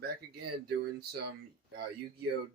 I'm back again doing some Yu-Gi-Oh!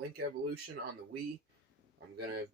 Link Evolution on the Wii. I'm going to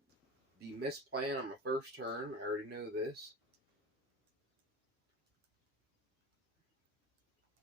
be misplaying on my first turn. I already know this.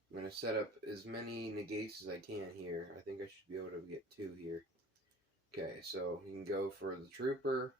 I'm going to set up as many negates as I can here. I think I should be able to get 2 here. Okay, so you can go for the Trooper.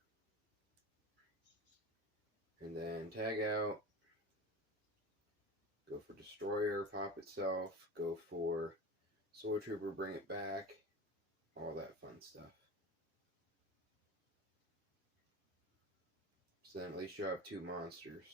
And then tag out. Go for Destroyer, pop itself. Go for Sword Trooper, bring it back. All that fun stuff. So then at least you have 2 monsters.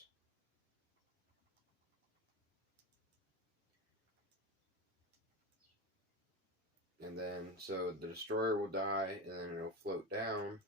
And then, so the Destroyer will die, and then it'll float down.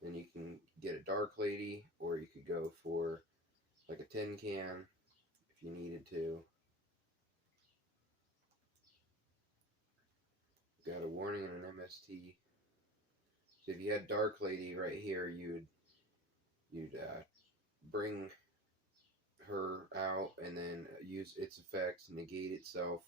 Then you can get a Dark Lady, or you could go for like a tin can if you needed to. Got a warning and an MST. So if you had Dark Lady right here, you'd bring her out and then use its effects, negate itself.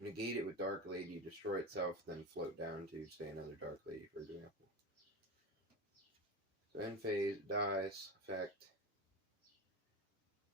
Negate it with Dark Lady, destroy itself, then float down to, say, another Dark Lady, for example. So end phase, dies, effect,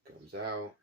comes out.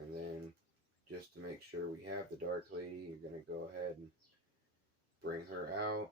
And then, just to make sure we have the Dark Lady, you're going to go ahead and bring her out.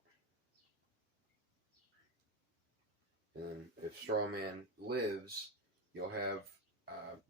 And then, if Strawman lives, you'll have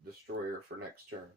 Destroyer for next turn.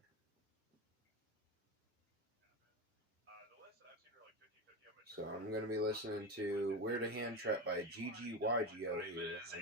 So I'm going to be listening to Where to Hand Trap by Yugioh here on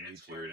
YouTube.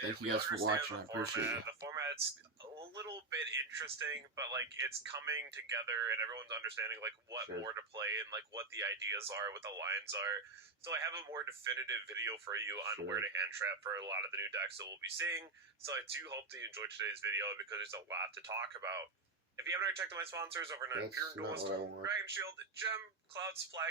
Thank you guys for watching. I appreciate it. The format's a little bit interesting, but like it's coming together and everyone's understanding like what more to play and like what the ideas are, what the lines are. So I have a more definitive video for you on where to hand trap for a lot of the new decks that we'll be seeing. So I do hope that you enjoyed today's video because there's a lot to talk about. If you haven't already checked out my sponsors over at Imperial Duelist, Dragon Shield, Gem, Cloud Supply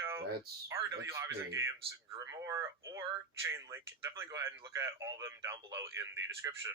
Co., RW Hobbies and Games, Grimoire, or Chainlink, definitely go ahead and look at all of them down below in the description.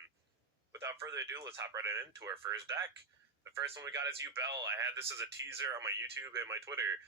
Without further ado, let's hop right into our first deck. The first one we got is Yugioh. I had this as a teaser on my YouTube and my Twitter.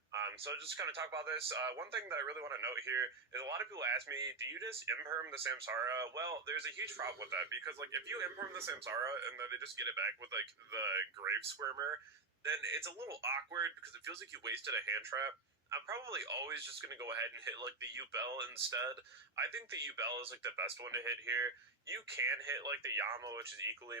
So just kind of talk about this. One thing that I really want to note here is a lot of people ask me, do you just imperm the Samsara? Well, there's a huge problem with that because like if you imperm the Samsara and then they just get it back with like the Grave Squirmer, then it's a little awkward because it feels like you wasted a hand trap. I'm probably always just going to go ahead and hit like the Yubel instead. I think the Yubel is like the best one to hit here. You can hit like the Yama, which is equally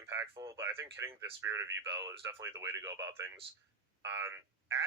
impactful, but I think hitting the Spirit of Yubel is definitely the way to go about things.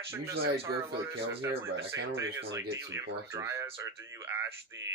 Ashing Usually the Samsara Lotus is here, definitely the same thing as like, do you imperm pluses. Dryas or do you ash the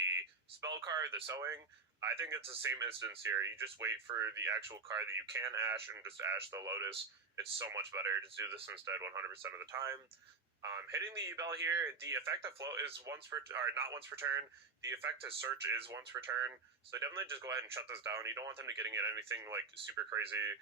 spell card, the Sowing? I think it's the same instance here. You just wait for the actual card that you can ash and just ash the Lotus. It's so much better to do this instead 100% of the time. Hitting the Yubel here, the effect of float is not once per turn. The effect to search is once per turn. So definitely just go ahead and shut this down. You don't want them to getting at anything like super crazy.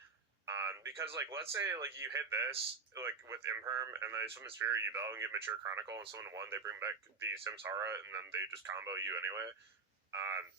Because like let's say like you hit this like with Imperm and then summon Spirit Yubel and get Mature Chronicle and summon 1, they bring back the Samsara and then they just combo you anyway.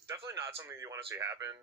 Definitely not something you want to see happen.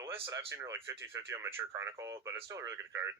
The list that I've seen are like 50-50 on Mature Chronicle, but it's still a really good card.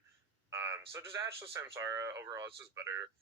So just ash the Samsara. Overall, it's just better.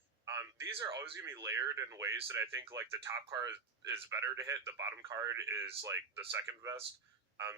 These are always going to be layered in ways that I think like the top card is better to hit. The bottom card is like the second best.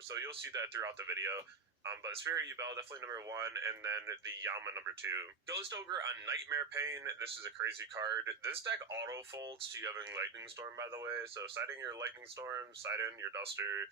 So you'll see that throughout the video. But Spirit Yubel, definitely number 1, and then the Yama number 2. Ghost Ogre on Nightmare Pain. This is a crazy card. This deck auto-folds to you having Lightning Storm, by the way. So siding your Lightning Storm, side in your Duster.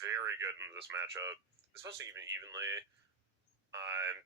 Very good in this matchup, especially even evenly.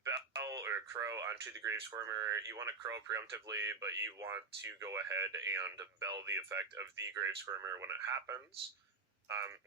Bell or Crow onto the Grave Squirmer. You want to Crow preemptively, but you want to go ahead and Bell the effect of the Grave Squirmer when it happens.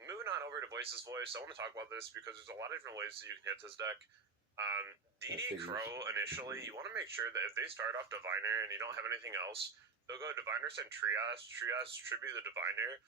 Moving on over to Voice's Voice, I want to talk about this because there's a lot of different ways that you can hit this deck. DD Crow, initially, you want to make sure that if they start off Diviner and you don't have anything else, they'll go Diviner, send Trias, tribute the Diviner,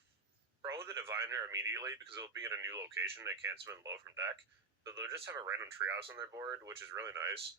Crow the Diviner immediately because it'll be in a new location, they can't summon low from deck. So they'll just have a random Trias on their board, which is really nice.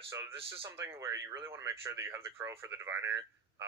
So this is something where you really want to make sure that you have the Crow for the Diviner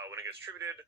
when it gets tributed.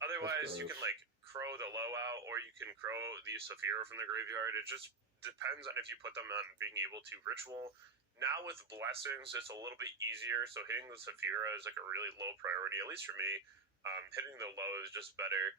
Otherwise, you can like Crow the low out, or you can Crow the Saphira from the graveyard. It just depends on if you put them on being able to ritual. Now with blessings, it's a little bit easier. So hitting the Saphira is like a really low priority, at least for me. Hitting the low is just better.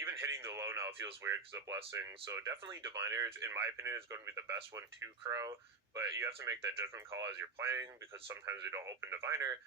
Even hitting the low now feels weird because of blessings. So definitely diviner, in my opinion, is going to be the best one to crow. But you have to make that judgment call as you're playing because sometimes they don't open diviner.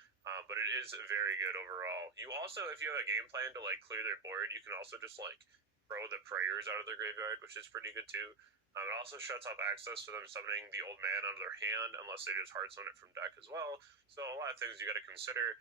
But it is very good overall. You also, if you have a game plan to like clear their board, you can also just like throw the prayers out of their graveyard, which is pretty good too. It also shuts off access to them summoning the old man out of their hand unless they just hard summon it from deck as well. So a lot of things you got to consider.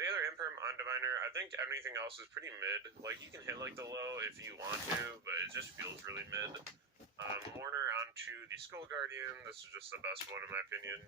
The other imperm on diviner, I think anything else is pretty mid. Like you can hit like the low if you want to, but it just feels really mid. Mourner onto the Skull Guardian. This is just the best one in my opinion.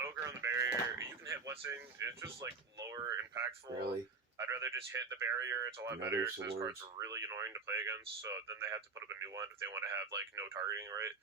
Ogre on the barrier, you can hit Blitzing. It's just like lower impactful. Really? I'd rather just hit the barrier. It's a lot Another better because this swords. card's really annoying to play against. So then they have to put up a new one if they want to have like no targeting, right?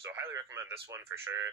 So highly recommend this one for sure.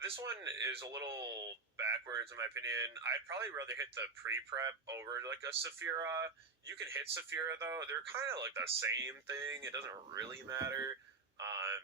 This one is a little backwards in my opinion. I'd probably rather hit the pre-prep over like a Saphira. You can hit Saphira though. They're kind of like the same thing. It doesn't really matter.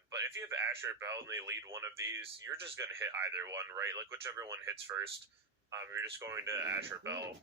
But if you have Asher Bell and they lead one of these, you're just going to hit either one, right? Like whichever one hits first, you're just going to Asher Bell.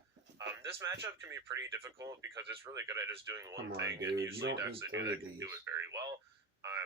This matchup can be pretty difficult because it's really good at just doing one thing, and usually decks that do that can do it very well.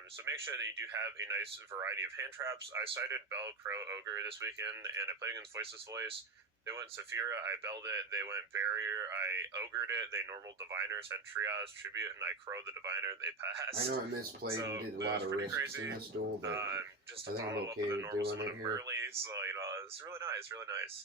So make sure that you do have a nice variety of hand traps. I cited Bell, Crow, Ogre this weekend, and I played against Voiceless Voice. They went Saphira, I belled it. They went Barrier, I ogred it. They normal Diviner, sent Triage, Tribute, and I crow the Diviner. They passed. I know I misplayed and did a lot of risks in this duel, but just I to think I'm follow up okay with a with normal doing summon it of here. Burley, so you know it's really nice, really nice.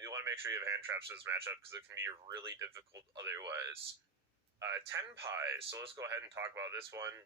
You want to make sure you have hand traps in this matchup because it can be really difficult otherwise. Tenpai. So let's go ahead and talk about this one.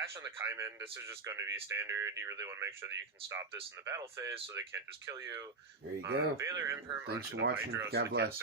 Ash on the Kaiman, this is just going to be standard. You really want to make sure that you can stop this in the battle phase so they can't just kill you. There you go. Baylor Imperm Thanks onto for the watching. Hydra so God they can't bless.